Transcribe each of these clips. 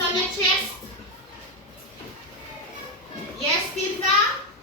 What's on your chest? Yes, Tirtha?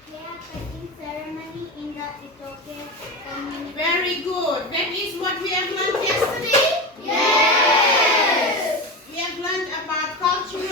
Hair-cutting ceremony in the Ethiopian community. Very good. That is what we have learned yesterday? Yes! We have learned about cultural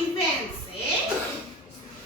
events.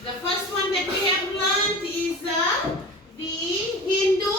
The first one that we have learned is the Hindu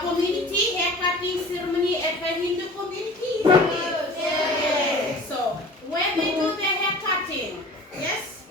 community haircutting ceremony at the Hindu community. Yes. So, where they do their haircutting? Yes?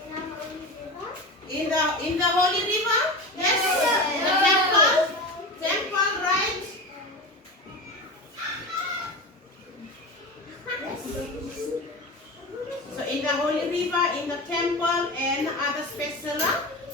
In the holy river? Yes. The temple, right? So in the holy river, in the temple, and other special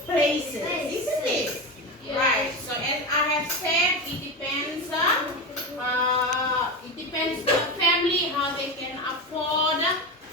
places, isn't it? Yes. Right. So as I have said, it depends. It depends the family how they can afford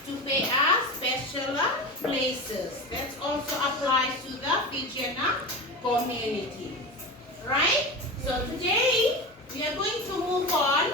to pay us special places. That also applies to the Fijian community. Right? So today we are going to move on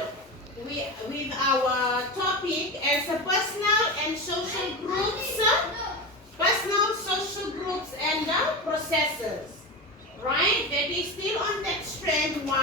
with our topic as a personal and social groups. Personal, social groups and processes. Right? That is still on that strand 1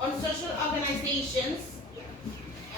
on social organizations.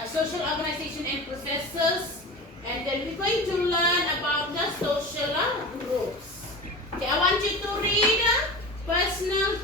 Social organization and processes. And then we're going to learn about the social groups. Okay, I want you to read personal,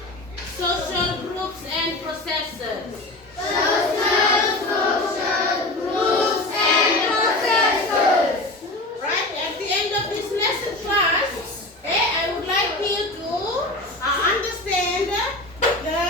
social groups and processes. Social groups and processes. Right, at the end of this lesson class, I would like you to understand the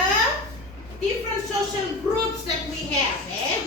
different social groups that we have.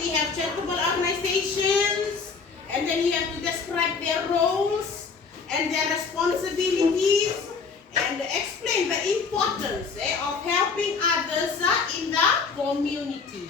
We have charitable organizations, and then you have to describe their roles and their responsibilities and explain the importance of helping others in the community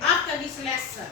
after this lesson.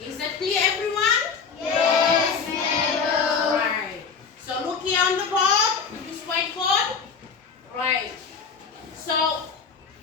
Is that clear, everyone? Yes, madam. Right. So look here on the board, this whiteboard. Right. So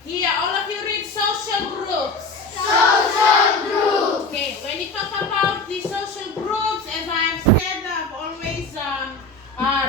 here, all of you read social groups. Social groups. Okay, when you talk about the social groups, as I have said, I've always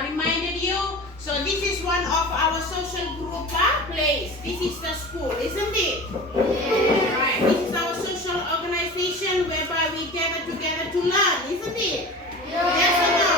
reminded you. So this is one of our social group place. This is the school, isn't it? Yes. Right. This is our social organization whereby we gather together to learn, isn't it? Yes or no?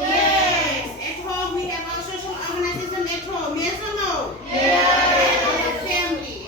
Yes. At home we have our social organization at home. Yes or no? Yes. Our family.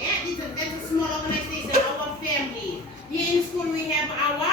That's a small organization. Our family. Here in school we have our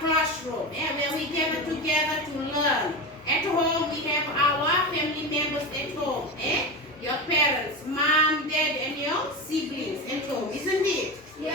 classroom where we gather together to learn. At home we have our family members at home. Your parents, mom, dad, and your siblings at home, isn't it? Yes.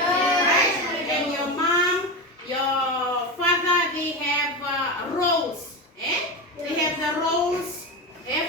Right? And your mom, your father, they have roles. They have the roles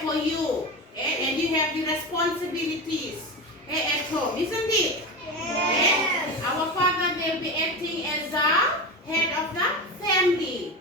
for you. And you have the responsibilities at home, isn't it? Yes. Our father, they'll be acting as the head of the family.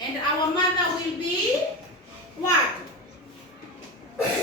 And our mother will be what?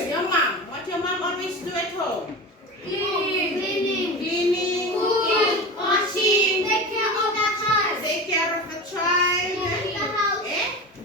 Your mom. What your mom always do at home? Cleaning, cooking, washing, Take care of the house. take care of the child. Clean the house.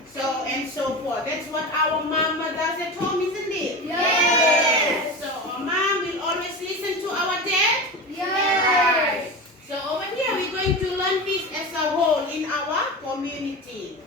So and so forth. That's what our mama does at home, isn't it? Yes. So our mom will always listen to our dad. Yes. Right. So over here we're going to learn this as a whole in our community.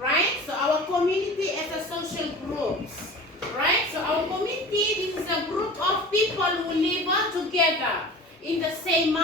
Right? So our community as a social groups. Right? So our community, this is a group of people who live together in the same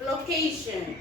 location.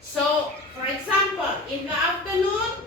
So, for example, in the afternoon,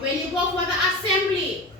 when you go for the assembly,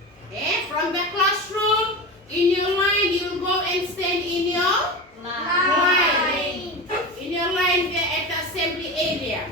from the classroom, in your line, you'll go and stand in your line. In your line there at the assembly area.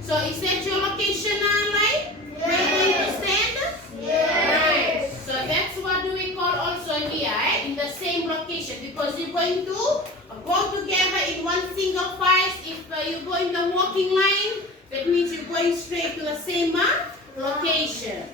So is that your location line? Where you going to stand? Right. So that's what we call also here, in the same location, because you're going to go together in one single file. If you go in the walking line, that means you're going straight to the same location.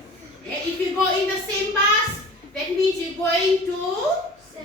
If you go in the same bus, that means you're going to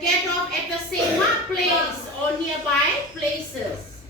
get off at the same place or nearby places.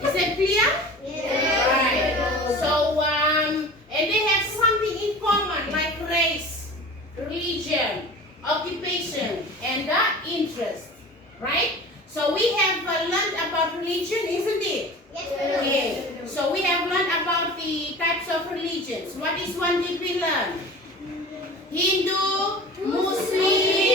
Is that clear? Yes. Right. So, and they have something in common, like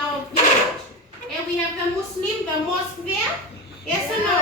our village. And we have the Muslim, the mosque there. Yes or no?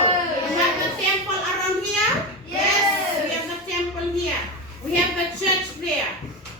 We have the temple around here. Yes. We have the temple here. We have the church there.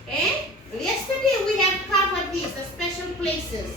Eh? Yesterday we have covered these, the special places.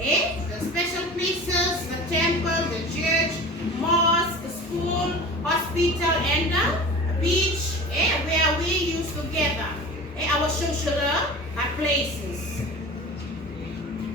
Eh? The special places, the temple, the church, mosque, the school, hospital, and the beach, where we used to gather. Our social places.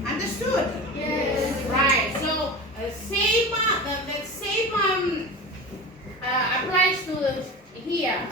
Understood? Yes. Right. So same that same applies to here.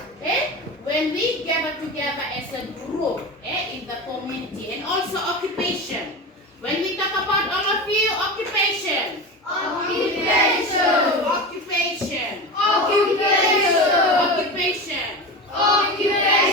When we gather together as a group in the community, and also occupation. When we talk about all of you, occupation. Occupation. Occupation. Occupation. Occupation. Occupation.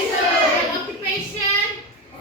Occupation.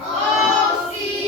OCCUPATION.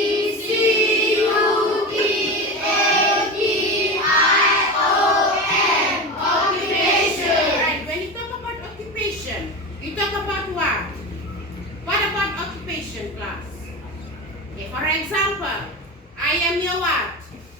Occupation. Right. When you talk about occupation, you talk about what? What about occupation, class? Okay, for example, I am your what?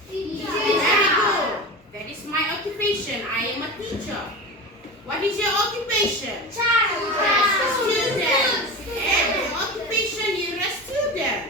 Very good. That is my occupation. I am a teacher. What is your occupation? Child. Student. And occupation, you're a student.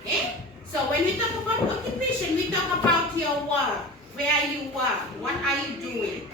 Okay? So when we talk about occupation, we talk about your work. Where you work. What are you doing?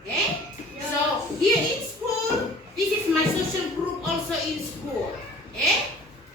Okay? So here in school, this is my social group also in school. Okay?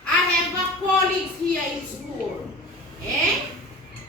I have colleagues here in school. Okay?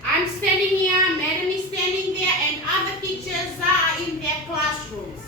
I'm standing here, madam is standing there, and other teachers are in their classrooms.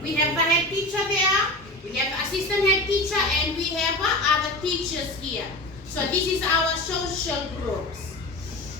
We have the head teacher there, we have the assistant head teacher, and we have other teachers here. So this is our social groups.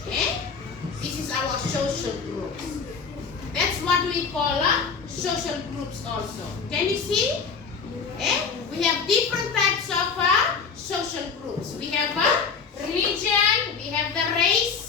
Okay? This is our social groups. That's what we call social groups also. Can you see? We have different types of social groups. We have religion, we have the race.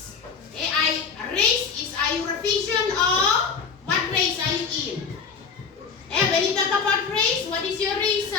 Race is, are you Eurasian or what race are you in? When you talk about race, what is your race?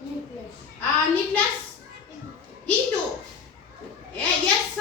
Nicholas? Hindu. Yes,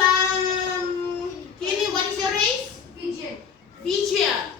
Kenny, what is your race? Fijian. Fijian.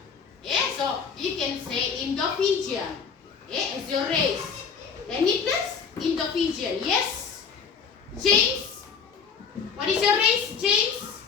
So you can say Indo-Fijian. Is your race. Nicholas? Indo-Fijian. Yes. James? What is your race, James?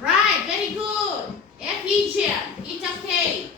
Right, very good. Fijian. It's okay.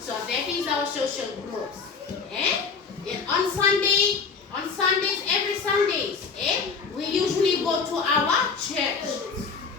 So that is our social groups. Then on Sundays, every Sundays, we usually go to our church.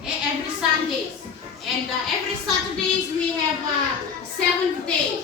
Every Sundays. And every Saturdays we have seventh day.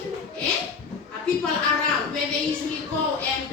People around where they usually go and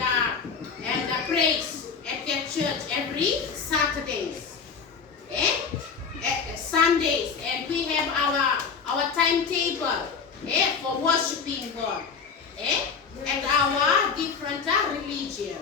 praise at their church every Saturdays. Sundays, and we have our timetable for worshiping God. And our different religion.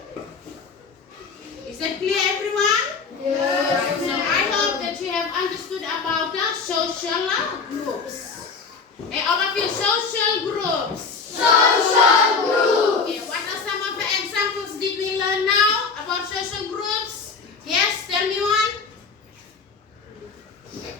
Is that clear, everyone? Yes. So I hope that you have understood about the social groups. All of you, social groups. Social group. What are some of the examples did we learn now about social groups? Yes, tell me one.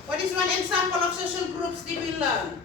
What is one example of social groups did we learn?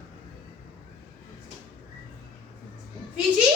Fiji?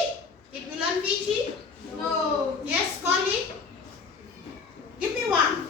Did we learn Fiji? No. Yes, Connie? Give me one.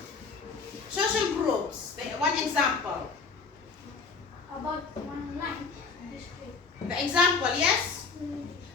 Social groups. One example. About one line. The example, yes?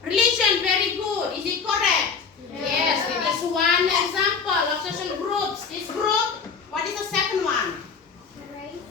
Religion, very good. Is it correct? Yes, that is one example of social groups. This group, what is the second one?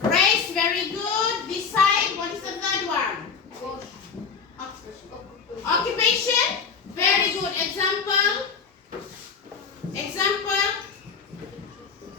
Race, very good. This side, what is the third one? Occupation, very good. Example.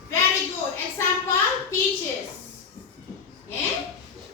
Very good. Example, teachers.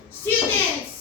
Students.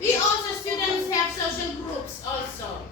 We also, students have social groups also.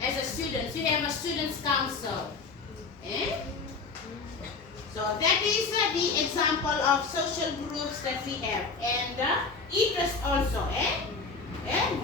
As a student, you have a students council. So that is the example of social groups that we have. And interest also.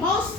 Most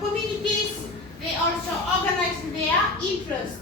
communities, they also organize their interest.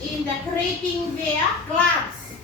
in the creating their clubs,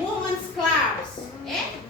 women's clubs,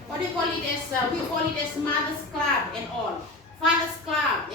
what do you call it as, we call it as mother's club and all, father's club,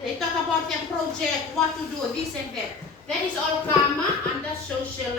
they talk about their project, what to do, this and that. That is all come under social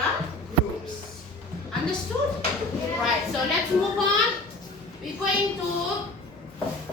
groups. Understood? Right, so let's move on. We're going to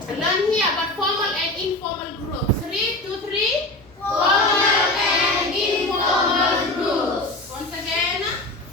learn here about formal and informal groups. 3, 2, 3. Formal and informal groups. Once again.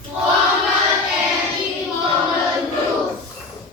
Formal and informal groups.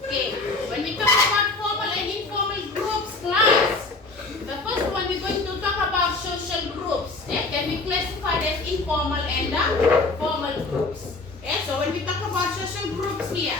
Okay, when we talk about formal and informal groups, class, the first one we're going to talk about social groups. Can be classified as informal and formal groups. So when we talk about social groups here,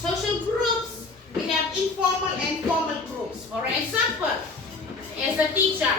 social groups, we have informal and formal groups. For example, as a teacher,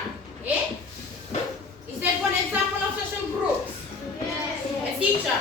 is that one example of social groups? Yes. A teacher.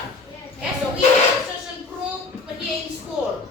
So we have a social group here in school.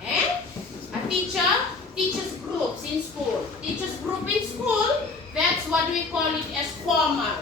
A teacher, teachers groups in school. Teachers group in school, that's what we call it as formal.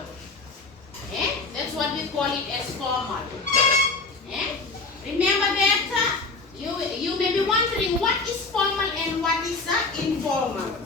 That's what we call it as formal. Remember that you may be wondering what is formal and what is informal.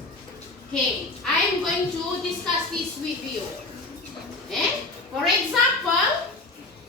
Okay, I am going to discuss this with you. For example,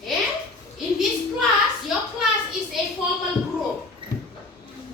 in this class, your class is a formal group,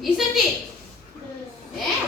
isn't it?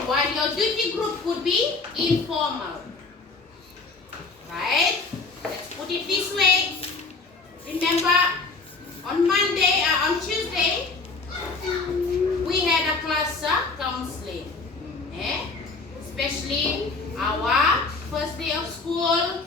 While your duty group could be informal. Right? Let's put it this way. Remember, on Tuesday, we had a class counseling. Especially our first day of school.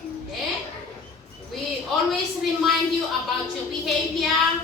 We always remind you about your behavior.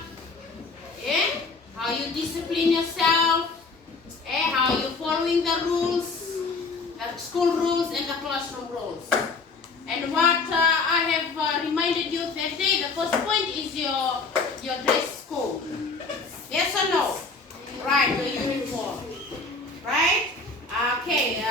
How you discipline yourself. How you following the rules, the school rules and the classroom rules. And what I have reminded you that day, the first point is your dress code. Yes or no? Right, your uniform. Right? Okay,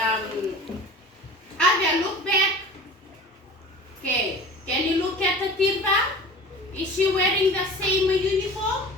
Avia, look back. Okay, can you look at the Tirta? Is she wearing the same uniform?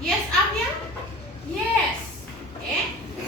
Yes, Avia? Yes.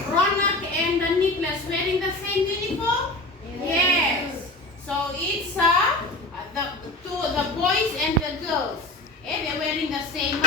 Ronak and Nicholas wearing the same uniform? Yes. So it's the boys and the girls. They're wearing the same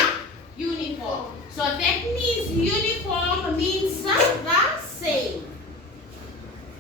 uniform. So that means uniform means the same.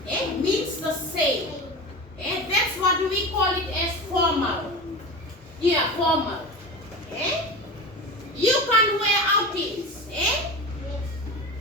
Means the same. That's what we call it as formal. Yeah, formal. You can't wear outings.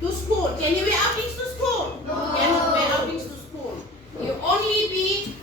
To school. Can you wear outings to school? No. You cannot wear outings to school.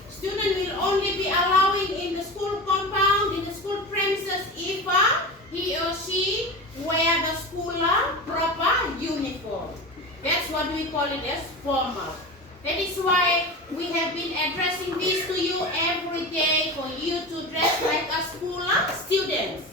Student will only be allowing in the school compound, in the school premises, if he or she wear the school proper uniform. That's what we call it as formal. That is why we have been addressing this to you every day for you to dress like a school students.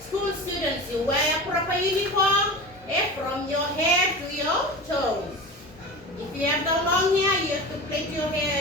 School students, you wear a proper uniform from your hair to your toes. If you have the long hair, you have to plait your hair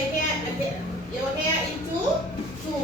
into two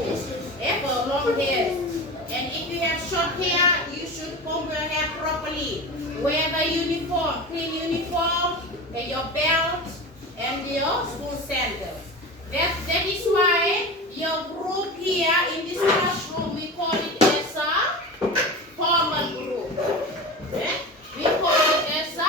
for long hair. And if you have short hair, you should comb your hair properly. Wear the uniform, clean uniform, and your belt and your school sandals. That is why your group here in this classroom, we call it as a formal group. We call it as a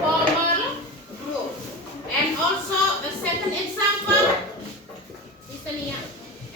formal group. And also the second example, listen here.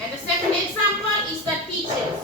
And the second example is the teachers.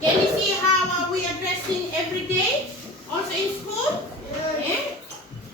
Can you see how we are dressing every day? Also in school?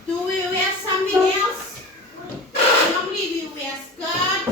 Do we wear something else? Normally we wear skirt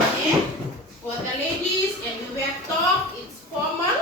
for the ladies, and we wear top. It's formal.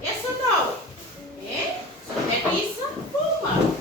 Yes or no? So that is formal.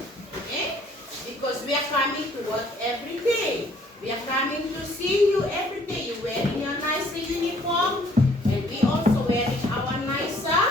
Because we are coming to work every day. We are coming to see you every day. You wearing your nice uniform, and we also wearing our nicer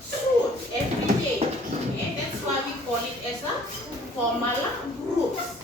suit every day. That's why we call it as a formal groups.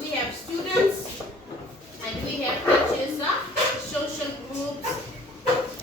We have students and we have teachers, social groups,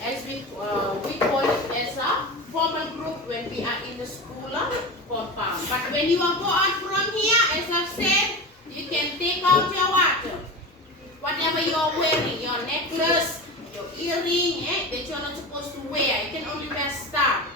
as we when we are in the school compound. But when you are go out from here, as I've said, you can take out your water. Whatever you are wearing, your necklace, your earring, that you are not supposed to wear. You can only wear stuff.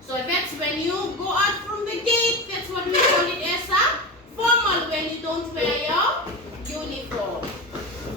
So that's when you go out from the gate, that's what we call it as a formal, when you don't wear your uniform.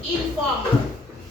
Informal.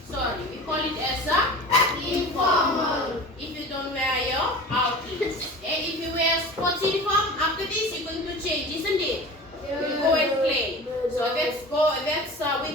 Sorry, we call it as a informal. If you don't wear your outfits. If you wear sports uniform, after this you're going to change, isn't it? You go and play. So we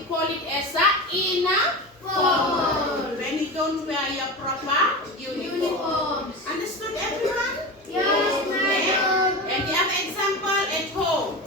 call it as a informal. When you don't wear your proper uniform. Understood, everyone? Yes, madam. And the other example at home.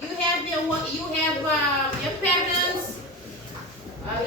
You have your parents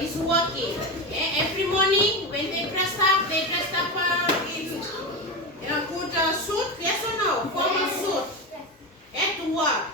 is working. Every morning when they dress up in a good suit, yes or no? Formal suit. To work.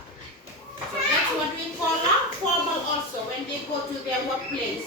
So that's what we call a formal also when they go to their workplace.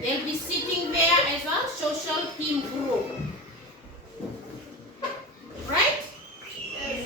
They'll be sitting there as a social team group. Right?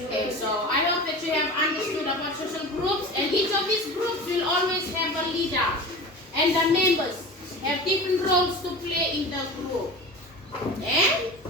Okay, so I hope that you have understood about social groups, and each of these groups will always have a leader, and the members have different roles to play in the group.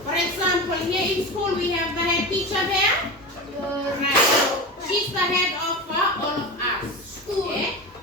For example, here in school we have the head teacher there. Right, so she's the head of all of us.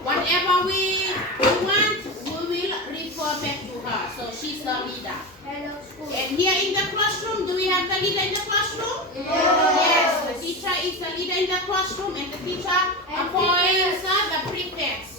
Whatever we want, we will refer back to her. So she's the leader. And here in the classroom, do we have the leader in the classroom? Yes, the teacher is the leader in the classroom, and the teacher appoints the prefects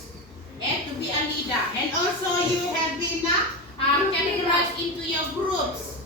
to be a leader. And also you have been categorized into your groups.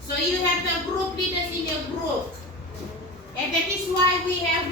So you have the group leaders in your group. And that is why we have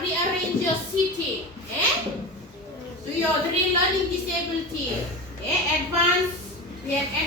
rearranged your seating. To your learning disability. We have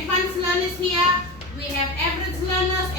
advanced learners here, we have average learners,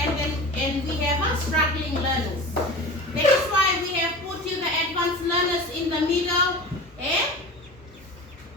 and we have struggling learners. That is why we have put you the advanced learners in the middle,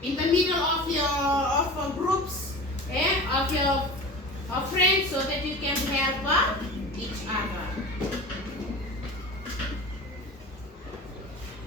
in the middle of your groups, of your friends, so that you can help each other.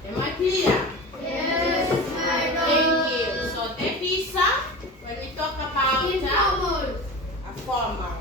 Am I clear? Yes, madam. Thank you. So that is when we talk about Informal. a formal.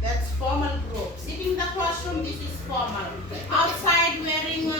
That's formal group. Sitting in the classroom, this is formal. Outside wearing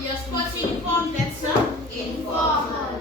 your sports uniform, that's informal.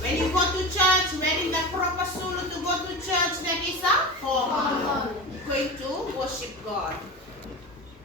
When you go to church, wearing the proper sulu to go to church, that is formal. Going to worship God.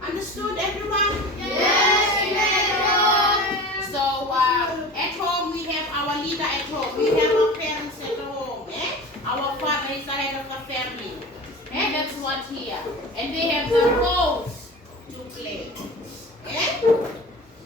Understood, everyone? Yes, madam. So at home we have our leader at home. We have our parents at home. Our father is the head of the family. That's what here. And they have the roles to play.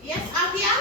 Yes, Avia?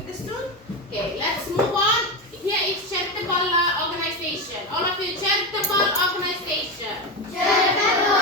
Understood? Okay, let's move on. Here is charitable organization. All of you, charitable organization. Charitable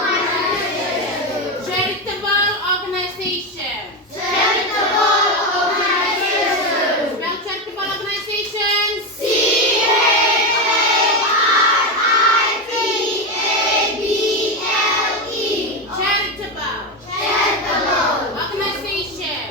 organization. Charitable organization. Charitable organization. Spell charitable organization. C-H-A-R-I-T-A-B-L-E. Charitable. Charitable. Organization.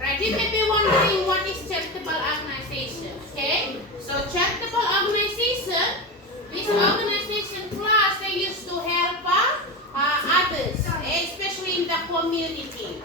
Right, you may be wondering what is charitable organization, okay? So charitable organization, this organization class, they used to help others, especially in the community.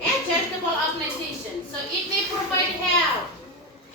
Charitable organization. So if they provide help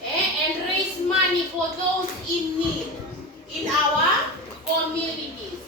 and raise money for those in need in our communities,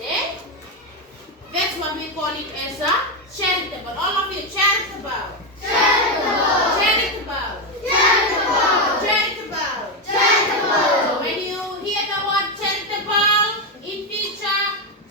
that's what we call it as a charitable. All of you, charitable. Charitable. Charitable. Charitable. Charitable. Charitable. So when you hear the word charitable in future,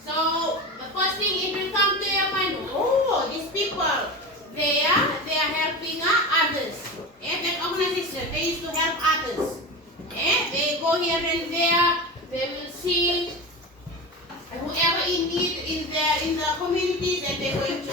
so the first thing it will come to your mind, oh, these people, they are helping others. That organization, they used to help others. They go here and there, they will see whoever in need in the communities, and they're going to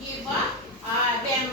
give them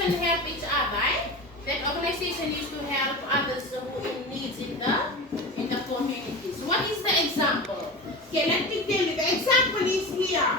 organization help each other. That organization is to help others who in needs in the communities. What is the example? Okay, let me tell you. The example is here.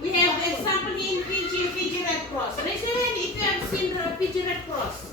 We have the example in Fiji Red Cross. Raise your hand if you have seen the Fiji Red Cross.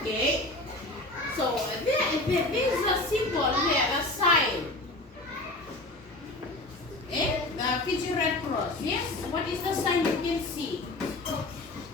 Okay. So there is a symbol here, a sign. The Fiji Red Cross. Yes. What is the sign you can see?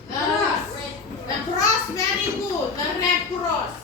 The cross, very good. The Red Cross.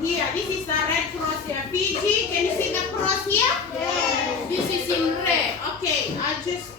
Here, this is the Red Cross here. Fiji, can you see the cross here? Yes. This is in red. Okay, I'll just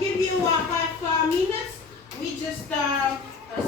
give you 5 minutes. We just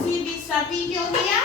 see this video here.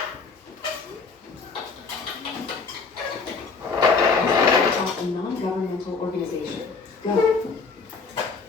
A non-governmental organization. Go.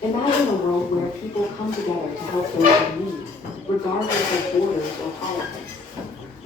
Imagine a world where people come together to help those in need, regardless of borders or politics.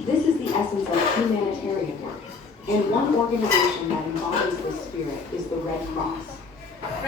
This is the essence of humanitarian work, and one organization that embodies this spirit is the Red Cross.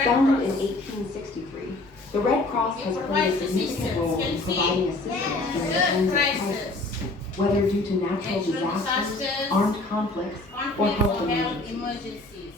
Founded in 1863, the Red Cross has played a significant role in providing assistance during times of crisis, whether due to natural disasters, armed conflicts, or health emergencies.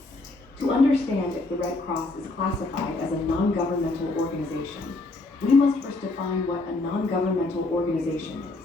To understand if the Red Cross is classified as a non-governmental organization, we must first define what a non-governmental organization is.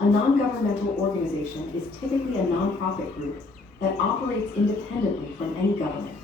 A non-governmental organization is typically a nonprofit group that operates independently from any government,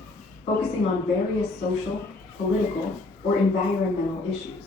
focusing on various social, political, or environmental issues.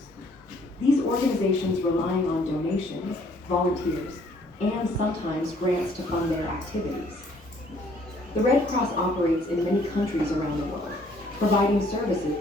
These organizations relying on donations, volunteers, and sometimes grants to fund their activities. The Red Cross operates in many countries around the world, providing services.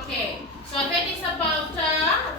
Okay, so that is about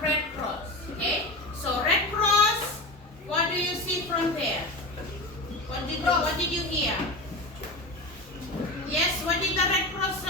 Red Cross. Okay, so Red Cross, what do you see from there? What did you hear? Yes, what did the Red Cross?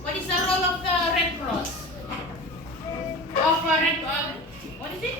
What is the role of the Red Cross? What is it?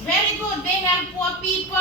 Very good. They help poor people,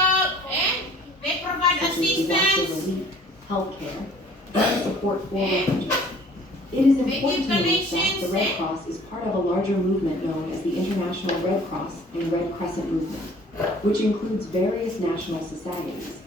they provide assistance, Healthcare, and support for refugees. It is important to note that the Red Cross is part of a larger movement known as the International Red Cross and Red Crescent Movement, which includes various national societies.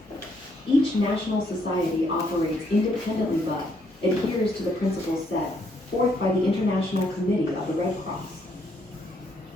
Each national society operates independently but adheres to the principles set forth by the International Committee of the Red Cross.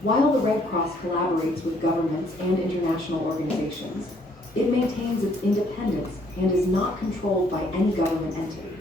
While the Red Cross collaborates with governments and international organizations, it maintains its independence and is not controlled by any government entity.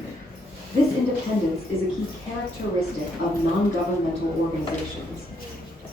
This independence is a key characteristic of non-governmental organizations.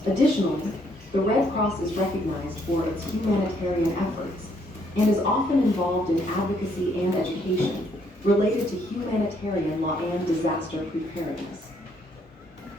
Additionally, the Red Cross is recognized for its humanitarian efforts and is often involved in advocacy and education related to humanitarian law and disaster preparedness.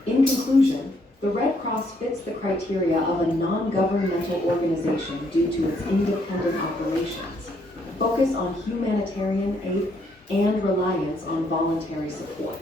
In conclusion, the Red Cross fits the criteria of a non-governmental organization due to its independent operations, focus on humanitarian aid, and reliance on voluntary support.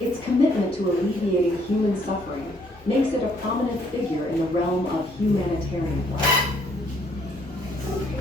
Its commitment to alleviating human suffering makes it a prominent figure in the realm of humanitarian work. Okay.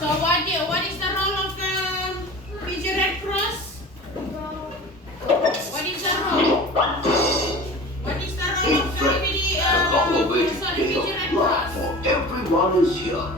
So what is the role of the Fiji Red Cross? What is the role? What is the role of the Fiji Red Cross? Everyone is here.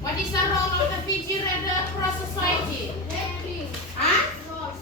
What is the role of the Fiji Red Cross Society? Huh?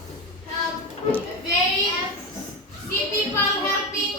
They see people helping,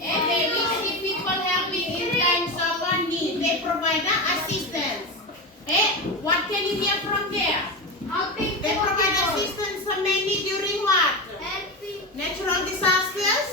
and we see people helping in times of need. They provide assistance. What can you hear from there? They provide assistance mainly during what? Natural disasters.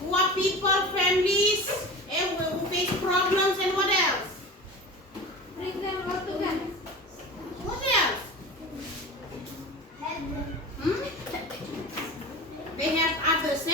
Poor people, families, who face problems, and what else? Bring them all together. What else? They have others,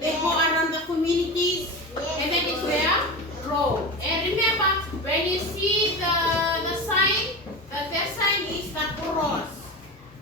They go around the communities, and that is their role. And remember, when you see the sign, their sign is the cross.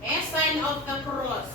A sign of the cross.